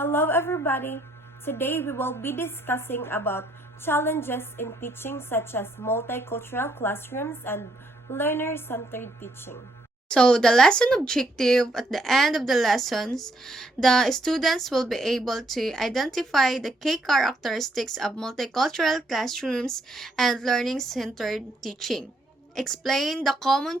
Hello everybody! Today we will be discussing about challenges in teaching such as multicultural classrooms and learner-centered teaching. So, the lesson objective at the end of the lessons, the students will be able to identify the key characteristics of multicultural classrooms and learning centered teaching. Explain the common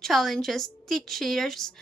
challenges teachers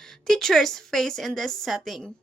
face in this setting.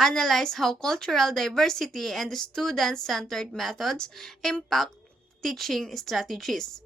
Analyze how cultural diversity and student centered methods impact teaching strategies.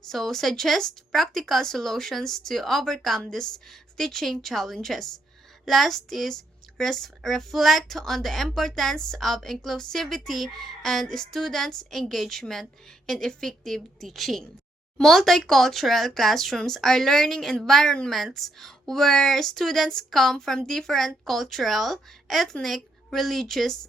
So, suggest practical solutions to overcome these teaching challenges. Last is reflect on the importance of inclusivity and students' engagement in effective teaching. Multicultural classrooms are learning environments where students come from different cultural, ethnic, religious,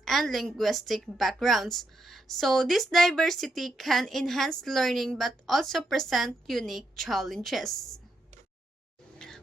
and linguistic backgrounds. So, this diversity can enhance learning but also present unique challenges.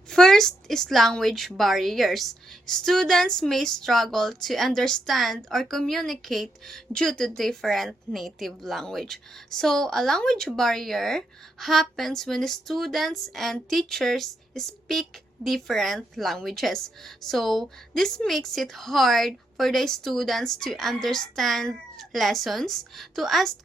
First is language barriers. Students may struggle to understand or communicate due to different native language. So, a language barrier happens when students and teachers speak different languages. So, this makes it hard for the students to understand lessons, to ask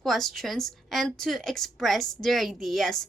questions, and to express their ideas.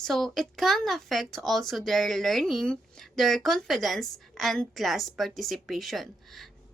So it can affect also their learning, their confidence, and class participation.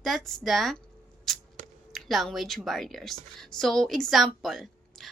That's the language barriers. So example,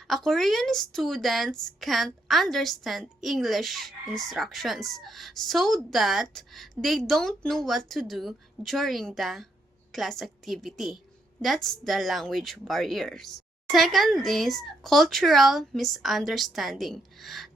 a Korean students can't understand English instructions so that they don't know what to do during the class activity. That's the language barriers. Second is cultural misunderstanding.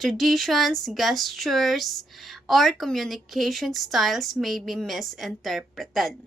Traditions, gestures, or communication styles may be misinterpreted.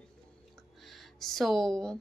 So,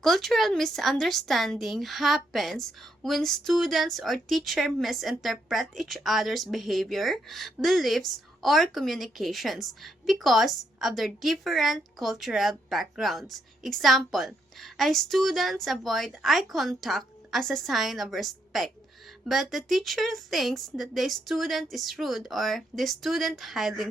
cultural misunderstanding happens when students or teachers misinterpret each other's behavior, beliefs, or communications because of their different cultural backgrounds. Example, a students avoid eye contact as a sign of respect, but the teacher thinks that the student is rude or the student hiding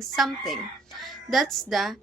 something. That's the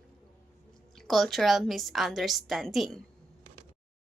cultural misunderstanding.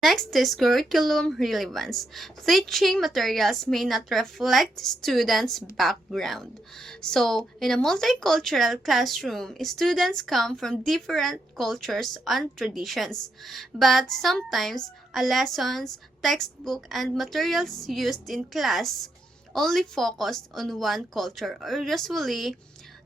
Next is curriculum relevance. Teaching materials may not reflect students' background. So, in a multicultural classroom, students come from different cultures and traditions. But sometimes, a lessons, textbook, and materials used in class only focus on one culture or usually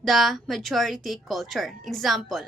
the majority culture. Example,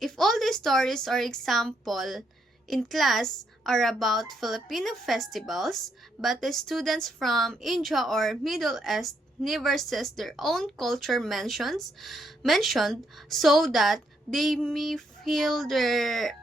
if all the stories or example in class are about Filipino festivals, but the students from India or Middle East never says their own culture mentioned so that they may feel their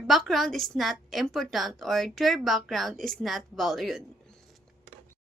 background is not important or their background is not valued.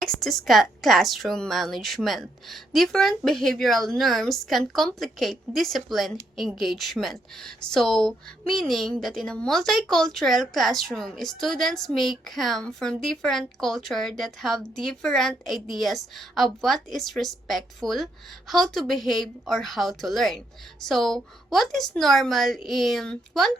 Next is classroom management. Different behavioral norms can complicate discipline engagement. So, meaning that in a multicultural classroom, students may come from different cultures that have different ideas of what is respectful, how to behave, or how to learn. So, what is normal in one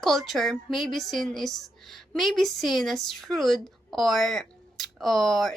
culture may be seen as rude or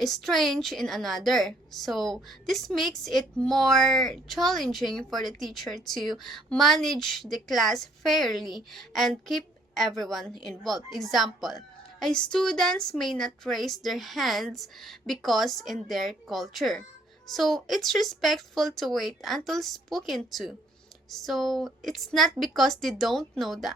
strange in another. So, this makes it more challenging for the teacher to manage the class fairly and keep everyone involved. Example, a students may not raise their hands because in their culture. So, it's respectful to wait until spoken to. So, it's not because they don't know the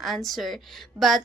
answer, but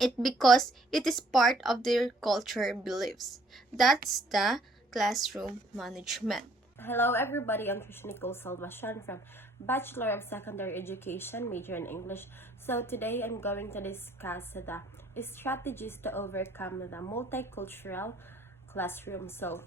it because it is part of their culture beliefs. That's the classroom management. Hello everybody, I'm Trish Nicole Salvashan from Bachelor of Secondary Education, major in English. So today I'm going to discuss the strategies to overcome the multicultural classroom. So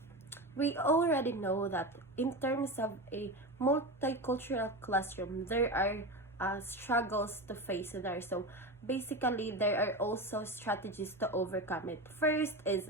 we already know that in terms of a multicultural classroom, there are struggles to face there. So basically there are also strategies to overcome it. First is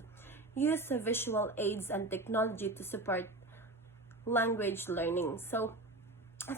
use visual aids and technology to support language learning. So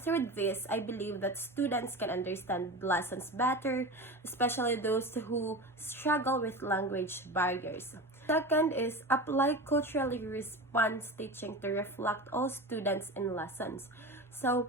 through this, I believe that students can understand lessons better, especially those who struggle with language barriers. Second is apply culturally response teaching to reflect all students in lessons. So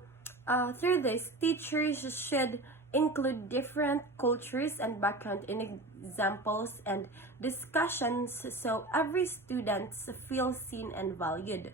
through this, teachers should include different cultures and background in examples and discussions so every student feels seen and valued.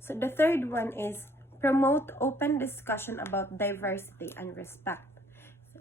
So the third one is promote open discussion about diversity and respect.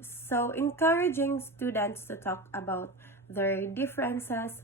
So encouraging students to talk about their differences,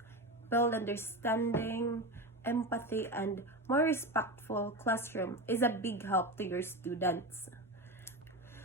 build understanding, empathy, and more respectful classroom is a big help to your students.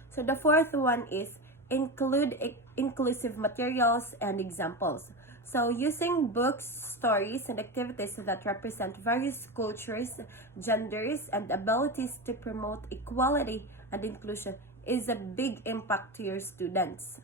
So the fourth one is include inclusive materials and examples. So using books, stories, and activities that represent various cultures, genders, and abilities to promote equality and inclusion is a big impact to your students.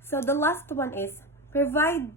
So the last one is provide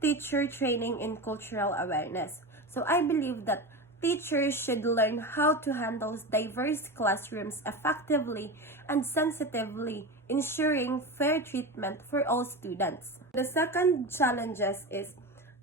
teacher training in cultural awareness. So I believe that teachers should learn how to handle diverse classrooms effectively and sensitively, ensuring fair treatment for all students. The second challenges is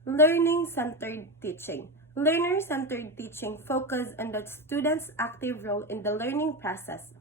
learning-centered teaching. Learner-centered teaching focuses on the student's active role in the learning process.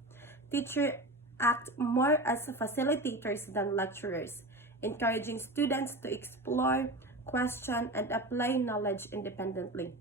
Teachers act more as facilitators than lecturers, encouraging students to explore, question, and apply knowledge independently.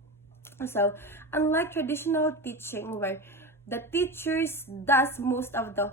So, unlike traditional teaching where the teachers does most of the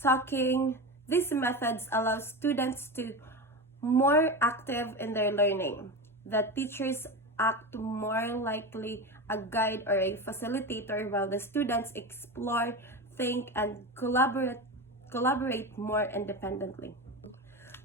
talking, these methods allow students to more active in their learning. The teachers act more likely a guide or a facilitator while the students explore, think, and collaborate more independently.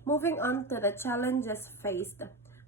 Moving on to the challenges faced.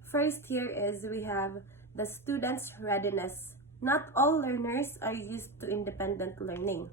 First here is we have the students' readiness. Not all learners are used to independent learning.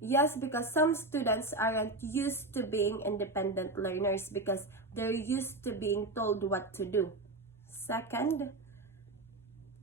Yes, because some students aren't used to being independent learners because they're used to being told what to do. Second,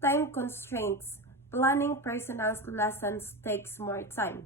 time constraints. Planning personalized lessons takes more time.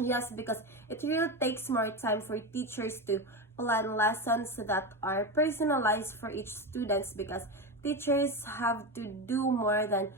Yes, because it really takes more time for teachers to plan lessons that are personalized for each student because teachers have to do more than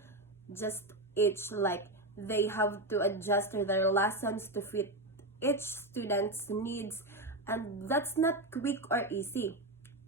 just each, like they have to adjust their lessons to fit each student's needs, and that's not quick or easy.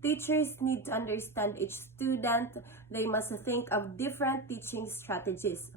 Teachers need to understand each student. They must think of different teaching strategies.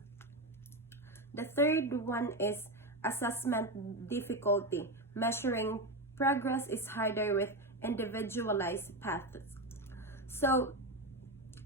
The third one is assessment difficulty. Measuring progress is harder with individualized paths. So,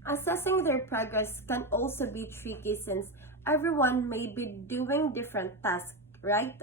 assessing their progress can also be tricky since everyone may be doing different tasks, right?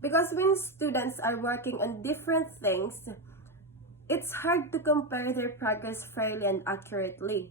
Because when students are working on different things, it's hard to compare their progress fairly and accurately.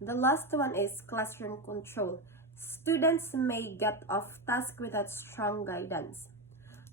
The last one is classroom control. Students may get off task without strong guidance.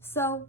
So,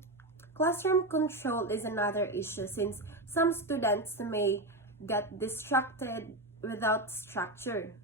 classroom control is another issue since some students may get distracted without structure.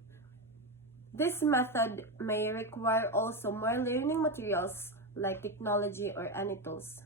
This method may require also more learning materials like technology or any tools.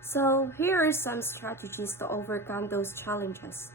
So, here are some strategies to overcome those challenges.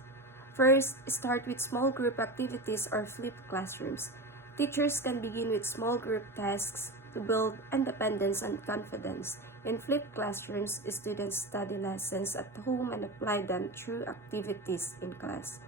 First, start with small group activities or flipped classrooms. Teachers can begin with small group tasks to build independence and confidence. In flipped classrooms, students study lessons at home and apply them through activities in class.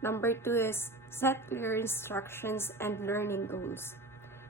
Number 2 is set clear instructions and learning goals.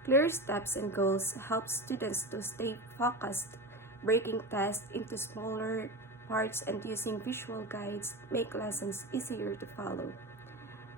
Clear steps and goals help students to stay focused. Breaking tasks into smaller parts and using visual guides make lessons easier to follow.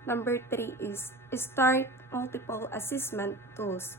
Number 3 is start multiple assessment tools,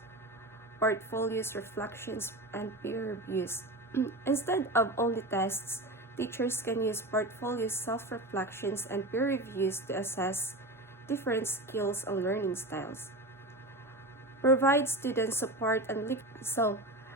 portfolios, reflections, and peer reviews. Instead of only tests, teachers can use portfolios, self-reflections, and peer reviews to assess different skills and learning styles. Provide student support and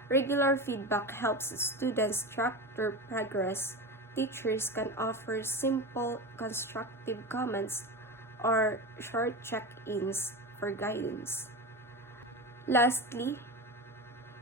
regular feedback helps students track their progress teachers can offer simple, constructive comments or short check-ins for guidance. Lastly,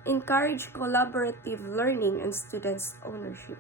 encourage collaborative learning and students' ownership.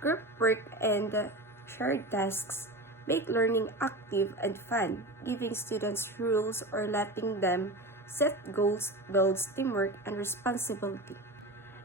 Group work and shared tasks make learning active and fun. Giving students rules or letting them set goals builds teamwork and responsibility.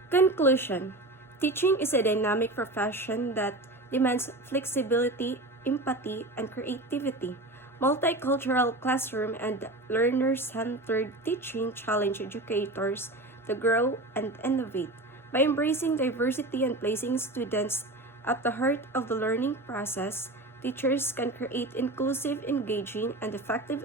Conclusion: teaching is a dynamic profession that demands flexibility, empathy, and creativity. Multicultural classroom and learner-centered teaching challenge educators to grow and innovate. By embracing diversity and placing students at the heart of the learning process, teachers can create inclusive, engaging, and effective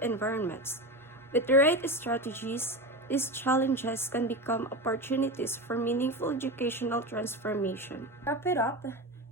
environments. With the right strategies, these challenges can become opportunities for meaningful educational transformation. Wrap it up.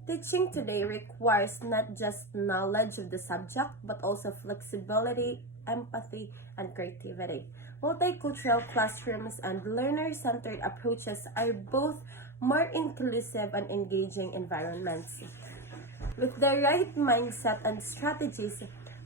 Teaching today requires not just knowledge of the subject, but also flexibility, empathy, and creativity. Multicultural classrooms and learner-centered approaches are both more inclusive and engaging environments. With the right mindset and strategies,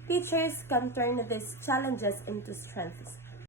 teachers can turn these challenges into strengths.